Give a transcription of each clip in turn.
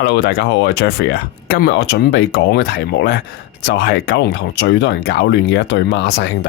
Hello，大家好，我係 Jeffrey 啊。今日我準備講嘅題目呢，就係九龍塘最多人搞亂嘅一對孖生兄弟，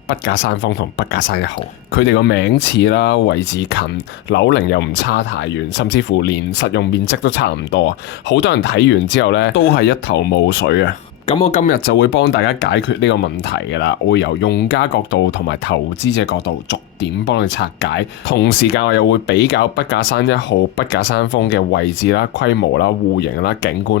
筆架山峰同筆架山一號。佢哋個名似啦，位置近，樓齡又唔差太遠，甚至乎連實用面積都差唔多啊。好多人睇完之後呢，都係一頭霧水啊。咁我今日就會幫大家解決呢個問題㗎啦，我會由用家角度同埋投資者角度逐點幫你拆解，同時間我又會比較筆架山一號、筆架山峰嘅位置啦、規模啦、戶型啦、景觀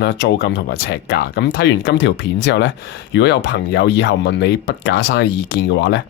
啦、租金同埋尺價。咁睇完今條片之後呢，如果有朋友以後問你筆架山嘅意見嘅話呢，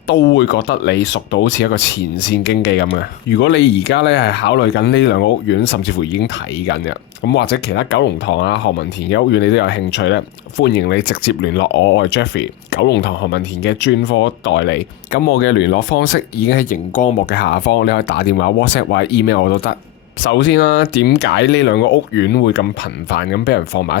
都會覺得你熟到好似一個前線經紀咁嘅。如果你而家呢係考慮緊呢兩個屋苑，甚至乎已經睇緊嘅，咁或者其他九龍塘啊、何文田嘅屋苑你都有興趣呢，歡迎你直接聯絡我係 Jeffrey， 九龍塘何文田嘅專科代理。咁我嘅聯絡方式已經喺熒光幕嘅下方，你可以打電話、WhatsApp 或者 email 我都得。首先啦，點解呢兩個屋苑會咁頻繁咁俾人放埋一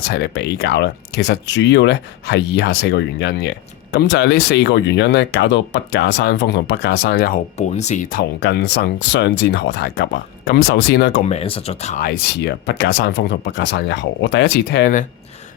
齊嚟比較呢？其實主要呢係以下4個原因嘅。咁就係呢4個原因呢，搞到筆架山峰同筆架山一號本是同根生，相煎何太急啊！咁首先呢個名實在太似啊，筆架山峰同筆架山一號。我第一次聽呢，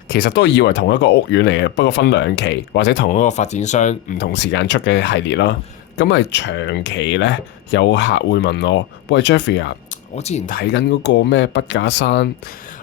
其實都以為同一個屋苑嚟嘅，不過分2期或者同一個發展商唔同時間出嘅系列啦。咁係長期呢，有客會問我：喂 Jeffrey 啊，我之前睇緊嗰個咩筆架山，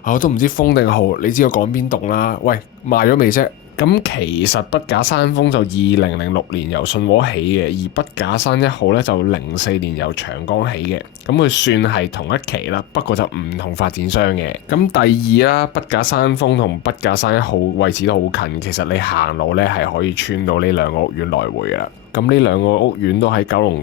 我都唔知峰定號，你知我講邊棟啦？喂，賣咗未啫？咁其實筆架山峰就2006年由信和起嘅，而筆架山一號咧就04年由長江起嘅，咁佢算係同一期啦，不過就唔同發展商嘅。咁第二啦，筆架山峰同筆架山一號位置都好近，其實你行路咧係可以穿到呢兩個屋苑來回噶啦。咁呢兩個屋苑都喺九龍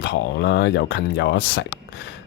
塘啦，又近又一城。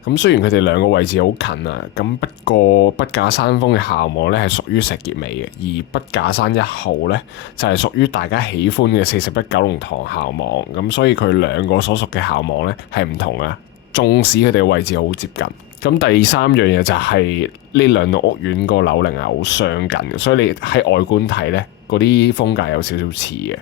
咁雖然佢哋兩個位置好近啊，咁不過筆架山峰嘅校網咧係屬於石硤尾嘅，而筆架山一號咧就係屬於大家喜歡嘅41九龍塘校網，咁所以佢兩個所屬嘅校網咧係唔同啊，縱使佢哋嘅位置好接近。咁第三樣嘢就係呢兩個屋苑個樓齡係好相近嘅，所以你喺外觀睇咧嗰啲風格有少少似嘅。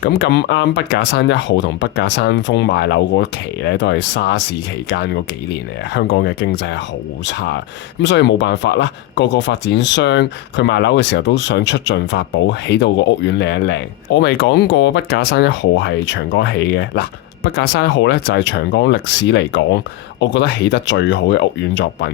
咁啱筆架山一號同筆架山峰賣樓嗰期咧，都係沙士期間嗰幾年嚟嘅，香港嘅經濟係好差，咁所以冇辦法啦。個發展商佢賣樓嘅時候都想出盡法寶，起到個屋苑靚一靚。我未講過筆架山一號係長江起嘅，嗱，筆架山一號咧就係長江歷史嚟講，我覺得起得最好嘅屋苑作品。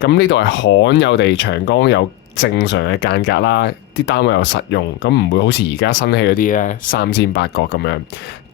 咁呢度係罕有地長江有正常嘅間隔啦，啲單位又實用，咁唔會好似而家新起嗰啲咧三尖八角咁樣，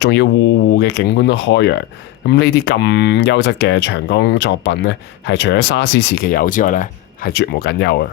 仲要戶戶嘅景觀都開揚。咁呢啲咁優質嘅長江作品咧，係除咗沙士時期有之外咧，係絕無僅有嘅。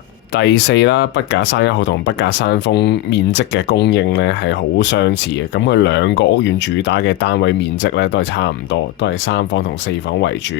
第四啦，筆架山一號同筆架山峰面積嘅供應咧係好相似嘅，咁佢兩個屋苑主打嘅單位面積咧都係差唔多，都係3房同4房為主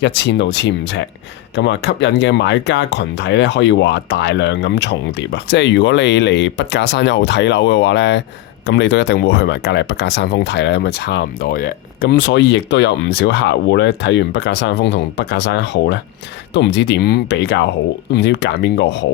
，1000到1500尺。咁啊，吸引嘅買家群體咧可以話大量咁重疊啊！即係如果你嚟筆架山一號睇樓嘅話咧，咁你都一定會去埋隔離筆架山峰睇咧，因為差唔多嘅。咁所以亦都有唔少客戶咧睇完筆架山峰同筆架山一號咧，都唔知點比較好，都唔知揀邊個好。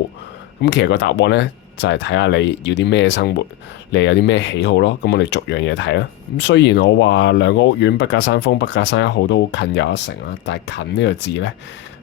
咁其實個答案咧就係睇下你要啲咩生活，你有啲咩喜好咯。咁我哋逐樣嘢睇啦。咁雖然我話兩個屋苑筆架山峰、筆架山一號都好近又一城啦，但係近呢個字咧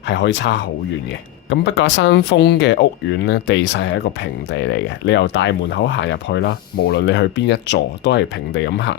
係可以差好遠嘅。咁筆架山峰嘅屋苑咧，地勢係一個平地嚟嘅，你由大門口行入去啦，無論你去邊一座都係平地咁行，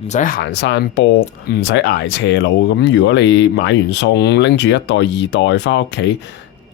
唔使行山坡，唔使捱斜路。咁如果你買完餸拎住1袋2袋返屋企，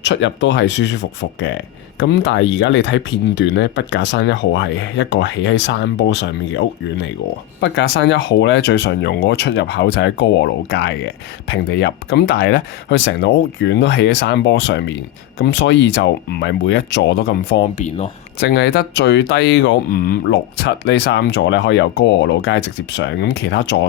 出入都係舒舒服服嘅。咁但係而家你睇片段咧，筆架山一號係一個起喺山坡上面嘅屋苑嚟嘅喎。筆架山一號咧最常用嗰個出入口就喺歌和老街嘅平地入，咁但係咧佢成個屋苑都起喺山坡上面，咁所以就唔係每一座都咁方便咯。淨係得最低嗰5、6、7呢3座咧可以由歌和老街直接上，咁其他座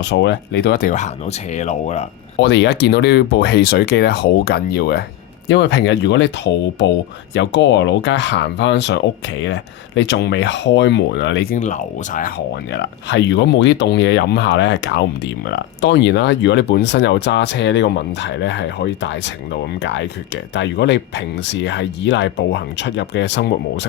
數咧你都一定要行到斜路噶啦。我哋而家見到呢部汽水機咧好緊要嘅。因為平日如果你徒步由歌和老街行翻上屋企咧，你仲未開門啊，你已經流晒汗嘅啦。係如果冇啲凍嘢飲下咧，係搞唔掂噶啦。當然啦，如果你本身有揸車呢個問題咧，係可以大程度咁解決嘅。但係如果你平時係依賴步行出入嘅生活模式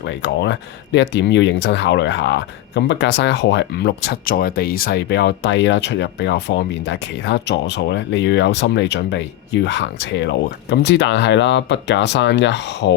嚟講咧，呢一點要認真考慮下。咁筆架山一號係5、6、7座嘅地勢比較低啦，出入比較方便，但係其他座數咧，你要有心理準備要行斜路嘅。咁之但係啦，筆架山一號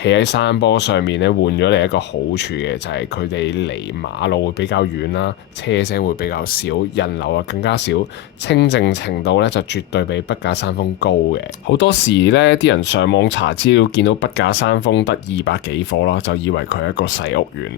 起喺山坡上面咧，換咗嚟一個好處嘅就係佢哋離馬路會比較遠啦，車聲會比較少，人流啊更加少，清靜程度咧就絕對比筆架山峰高嘅。好多時咧，啲人上網查資料見到筆架山峰得200幾伙啦，就以為佢係一個細屋苑。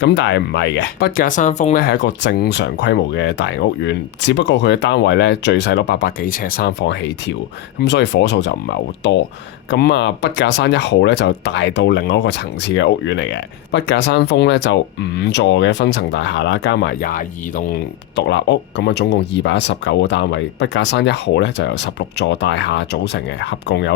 咁但係唔係嘅，筆架山峰咧係一個正常規模嘅大型屋苑，只不過佢嘅單位咧最細都800幾尺3房起跳，咁所以伙數就唔係好多。咁啊，筆架山1號咧就大到另外一個層次嘅屋苑嚟嘅。筆架山峰咧就5座嘅分層大廈啦，加埋22棟獨立屋，咁啊總共219個單位。筆架山1號咧就由16座大廈組成嘅，合共有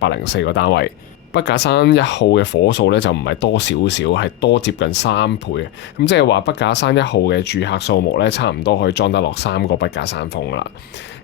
604個單位。筆架山1號嘅伙數咧就唔係多少少，係多接近3倍嘅。咁即係話筆架山1號嘅住客數目咧，差唔多可以裝得落3個筆架山峰啦。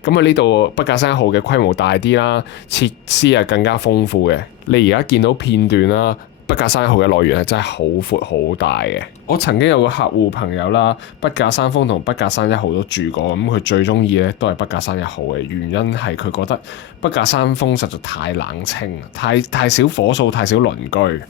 咁啊呢度筆架山1號嘅規模大啲啦，設施啊更加豐富嘅。你而家見到片段啦，筆架山1號嘅來源係真係好闊好大嘅。我曾經有個客戶朋友啦，筆架山峰同筆架山1號都住過，咁佢最中意咧都係筆架山1號嘅，原因係佢覺得筆架山峰實在太冷清，太少伙數，太少鄰居。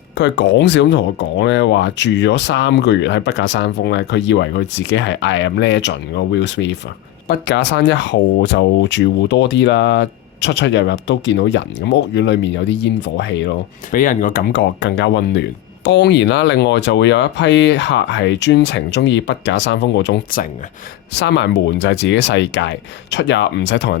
佢係講笑咁同我講咧，話住咗3個月喺筆架山峰咧，佢以為佢自己係 I Am Legend 個 Will Smith 啊。筆架山1號就住戶多啲啦，出出入入都見到人，咁屋苑裏面有啲煙火氣咯，俾人個感覺更加溫暖。當然啦，另外就會有一批客係專程中意筆架山峰嗰種靜嘅，閂埋門就係自己世界，出入唔使同人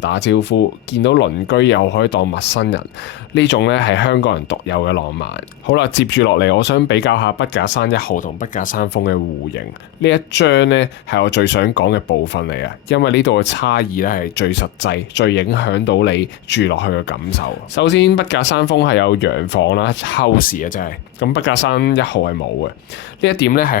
打招呼，見到鄰居又可以當陌生人，呢種咧係香港人獨有嘅浪漫。好啦，接住落嚟，我想比較下筆架山1號同筆架山峰嘅戶型。呢一張咧係我最想講嘅部分嚟啊，因為呢度嘅差異咧係最實際、最影響到你住落去嘅感受。首先，筆架山峰係有洋房啦，house 啊真係，咁筆架山1號係冇嘅。呢一點咧係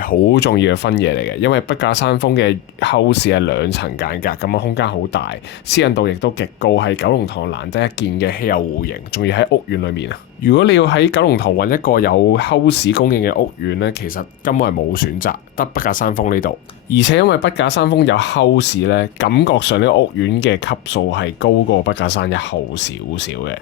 好重要嘅分野嚟嘅，因為筆架山峰嘅 house 係2層間隔，咁啊空間好大，私隱度亦都極高，係九龍塘難得一見嘅稀有戶型，仲要喺屋苑裏面啊！如果你要喺九龍塘揾一個有 house 供應嘅屋苑咧，其實根本係冇選擇，得筆架山峰呢度。而且因為筆架山峰有 house 咧，感覺上呢個屋苑嘅級數係高過筆架山1號少少嘅。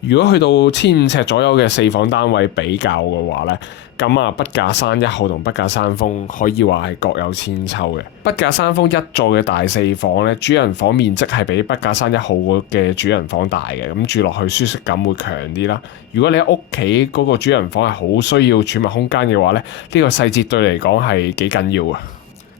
如果去到1500尺左右嘅4房單位比較嘅話咧，咁啊筆架山1號同筆架山峰可以話係各有千秋嘅。筆架山峰1座嘅大4房咧，主人房面積係比筆架山1號嘅主人房大嘅，咁住落去舒適感會強啲啦。如果你喺屋企嗰個主人房係好需要儲物空間嘅話咧，呢個細節對你嚟講係幾緊要啊！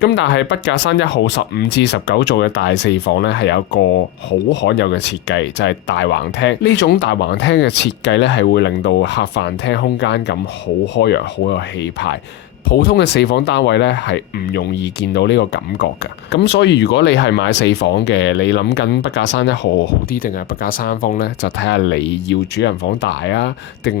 咁但係筆架山1號15至19座嘅大4房咧，係有個好罕有嘅設計，就係大橫廳。呢種大橫廳嘅設計咧，係會令到客飯廳空間感好開揚，好有氣派。普通嘅4房單位咧係唔容易見到呢個感覺㗎。咁所以如果你係買4房嘅，你諗緊筆架山1號好啲定係筆架山峰咧，就睇下你要主人房大啊，定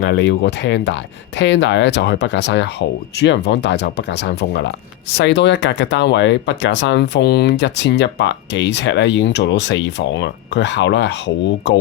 係你要個廳大。廳大咧就去筆架山1號，主人房大就筆架山峰㗎啦。細多一格嘅單位，筆架山峰1100幾尺咧已經做到4房啦，佢效率係好高。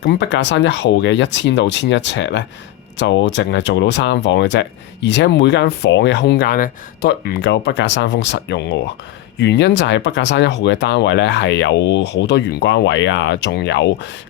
咁筆架山1號嘅1000到1100尺咧，就淨係做到3房嘅啫，而且每間房嘅空間咧都係唔夠筆架山峰實用嘅喎。原因就係筆架山1號嘅單位咧係有好多玄關位啊，仲有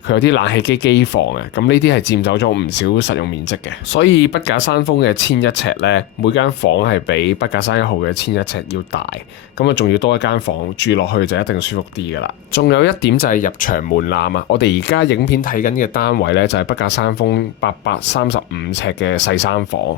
佢有啲冷氣機機房啊，咁呢啲係佔走咗唔少實用面積嘅。所以筆架山峰嘅1100尺咧，每間房係比筆架山1號嘅1100尺要大，咁啊仲要多一間房住落去就一定舒服啲㗎啦。仲有一點就係入場門檻啊！我哋而家影片睇緊嘅單位咧就係筆架山峰835尺嘅細3房。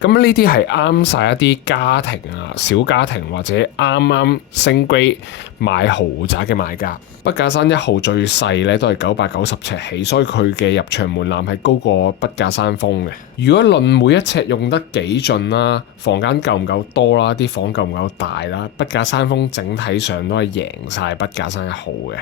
咁呢啲係啱晒一啲家庭啊、小家庭或者啱啱升 grade 買豪宅嘅買家。筆架山1號最細咧都係990尺起，所以佢嘅入場門檻係高過筆架山峰嘅。如果論每一尺用得幾盡啦，房間夠唔夠多啦，啲房夠唔夠大啦，筆架山峰整體上都係贏晒筆架山1號嘅。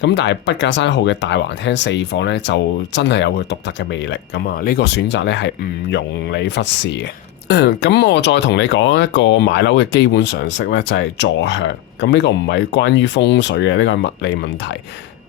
咁但係筆架山1號嘅大橫廳4房咧，就真係有佢獨特嘅魅力咁啊！呢個選擇咧係唔容你忽視嘅。咁我再同你講一個買樓嘅基本常識咧，就係坐向。咁呢個唔係關於風水嘅，呢個係物理問題。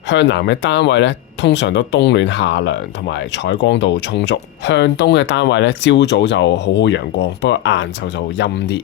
向南嘅單位咧，通常都冬暖夏涼，同埋採光度充足。向東嘅單位咧，朝早就好好陽光，不過晏晝就陰啲。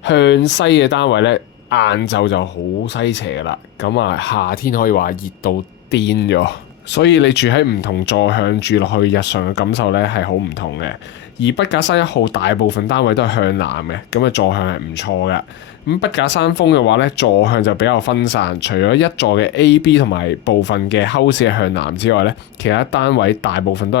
向西嘅單位咧，晏晝就好西斜啦，咁啊夏天可以話熱到癲咗，所以你住喺唔同坐向住落去，日常嘅感受咧係好唔同嘅。而筆架山1號大部分單位都係向南嘅，咁嘅坐向係唔錯嘅。咁筆架山峰嘅話咧，坐向就比較分散，除咗一座嘅 A、B 同埋部分嘅 house 係向南之外咧，其他單位大部分都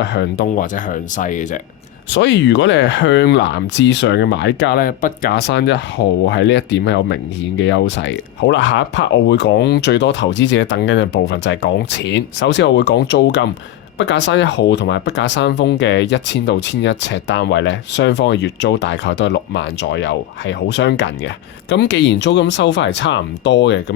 係向東或者向西嘅啫。所以如果你係向南至上嘅買家咧，筆架山1號喺呢一點係有明顯嘅優勢嘅。好啦，下一 part 我會講最多投資者等緊嘅部分就係講錢。首先我會講租金。筆架山1號同埋筆架山峰嘅1000到1100尺單位咧，雙方嘅月租大概都係6萬左右，係好相近嘅。咁既然租金收翻係差唔多嘅，咁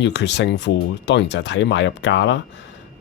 要決勝負，當然就係睇買入價啦。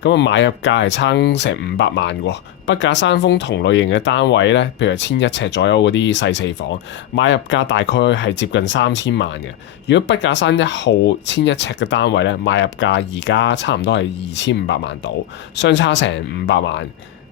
咁啊，買入價係差成500萬喎。筆架山峰同類型嘅單位咧，譬如1100尺左右嗰啲細4房，買入價大概係接近3000萬嘅。如果筆架山1號1100尺嘅單位咧，買入價而家差唔多係2500萬到，相差成500萬。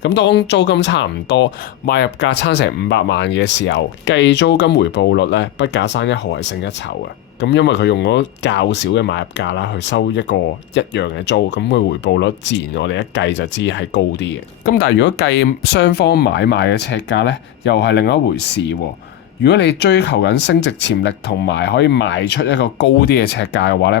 咁當租金差唔多，買入價差成500萬嘅時候，計租金回報率咧，筆架山1號係勝一籌嘅。咁因為佢用咗較少嘅買入價啦，去收一個一樣嘅租，咁佢回報率自然我哋一計就知係高啲嘅。咁但係如果計雙方買賣嘅尺價咧，又係另一回事喎。如果你追求緊升值潛力同埋可以賣出一個高啲嘅尺價嘅話咧，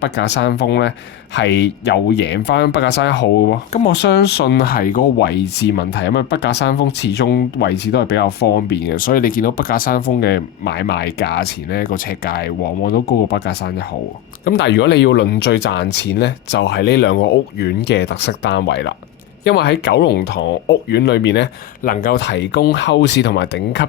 筆架山峰咧係又贏翻筆架山1號嘅喎。咁我相信係嗰個位置問題，因為筆架山峰始終位置都係比較方便嘅，所以你見到筆架山峰嘅買賣價錢咧，個尺價往往都高過筆架山1號。咁但係如果你要論最賺錢咧，就係呢兩個屋苑嘅特色單位啦。因為喺九龍塘屋苑裏面咧，能夠提供 house 同埋頂級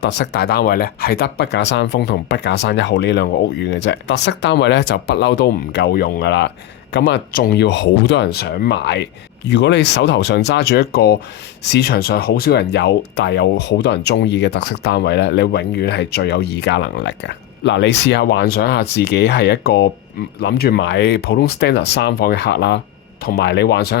特色大單位咧，係得筆架山峰同筆架山1號呢兩個屋苑嘅啫。特色單位咧就不嬲都唔夠用噶啦，咁啊仲要好多人想買。如果你手頭上揸住一個市場上好少人有，但係有好多人中意嘅特色單位咧，你永遠係最有議價能力嘅。嗱，你試下幻想下自己係一個諗住買普通 standard 3房嘅客啦。同埋你幻想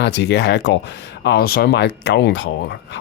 下自己係一個想買九龍塘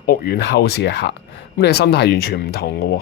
屋苑 house 嘅客，咁你嘅心態完全唔同嘅喎。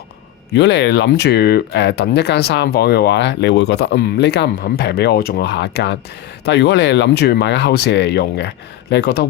如果你係諗住等一間3房嘅話咧，你會覺得呢間唔肯平俾我，仲有下一間。但係如果你係諗住買間 house 嚟用嘅，你係覺得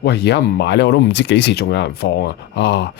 喂而家唔買咧，我都唔知幾時仲有人放啊！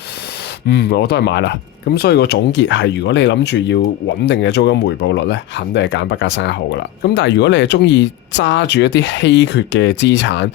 我都係買啦。咁所以個總結係，如果你諗住要穩定嘅租金回報率咧，肯定係揀筆架山1號噶啦。咁但係如果你係中意揸住一啲稀缺嘅資產，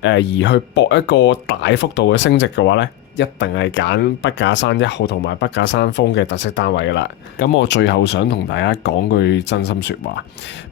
而去搏一個大幅度嘅升值嘅話咧，一定係揀筆架山1號同埋筆架山峰嘅特色單位噶啦。咁我最後想同大家講句真心説話，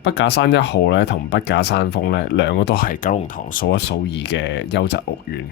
筆架山1號咧同筆架山峰咧兩個都係九龍塘數一數二嘅優質屋苑。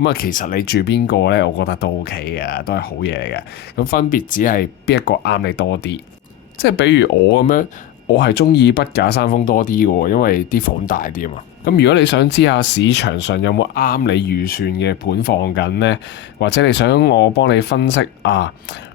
咁啊，其實你住邊個咧，我覺得都 OK 嘅，都係好嘢嚟嘅。咁分別只係邊一個啱你多啲。即係比如我咁樣，我係中意筆架山峰多啲嘅，因為啲房大啲啊嘛。咁如果你想知下市場上有冇啱你預算嘅盤放緊呢，或者你想我幫你分析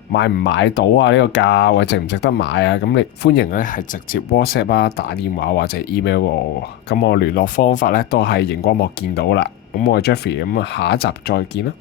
買唔買到呢個價，或者值唔值得買啊？咁你歡迎咧係直接 WhatsApp 打電話或者 email 我。咁我聯絡方法咧都係熒光幕見到啦。咁我係 Jeffrey，咁下一集再見啦。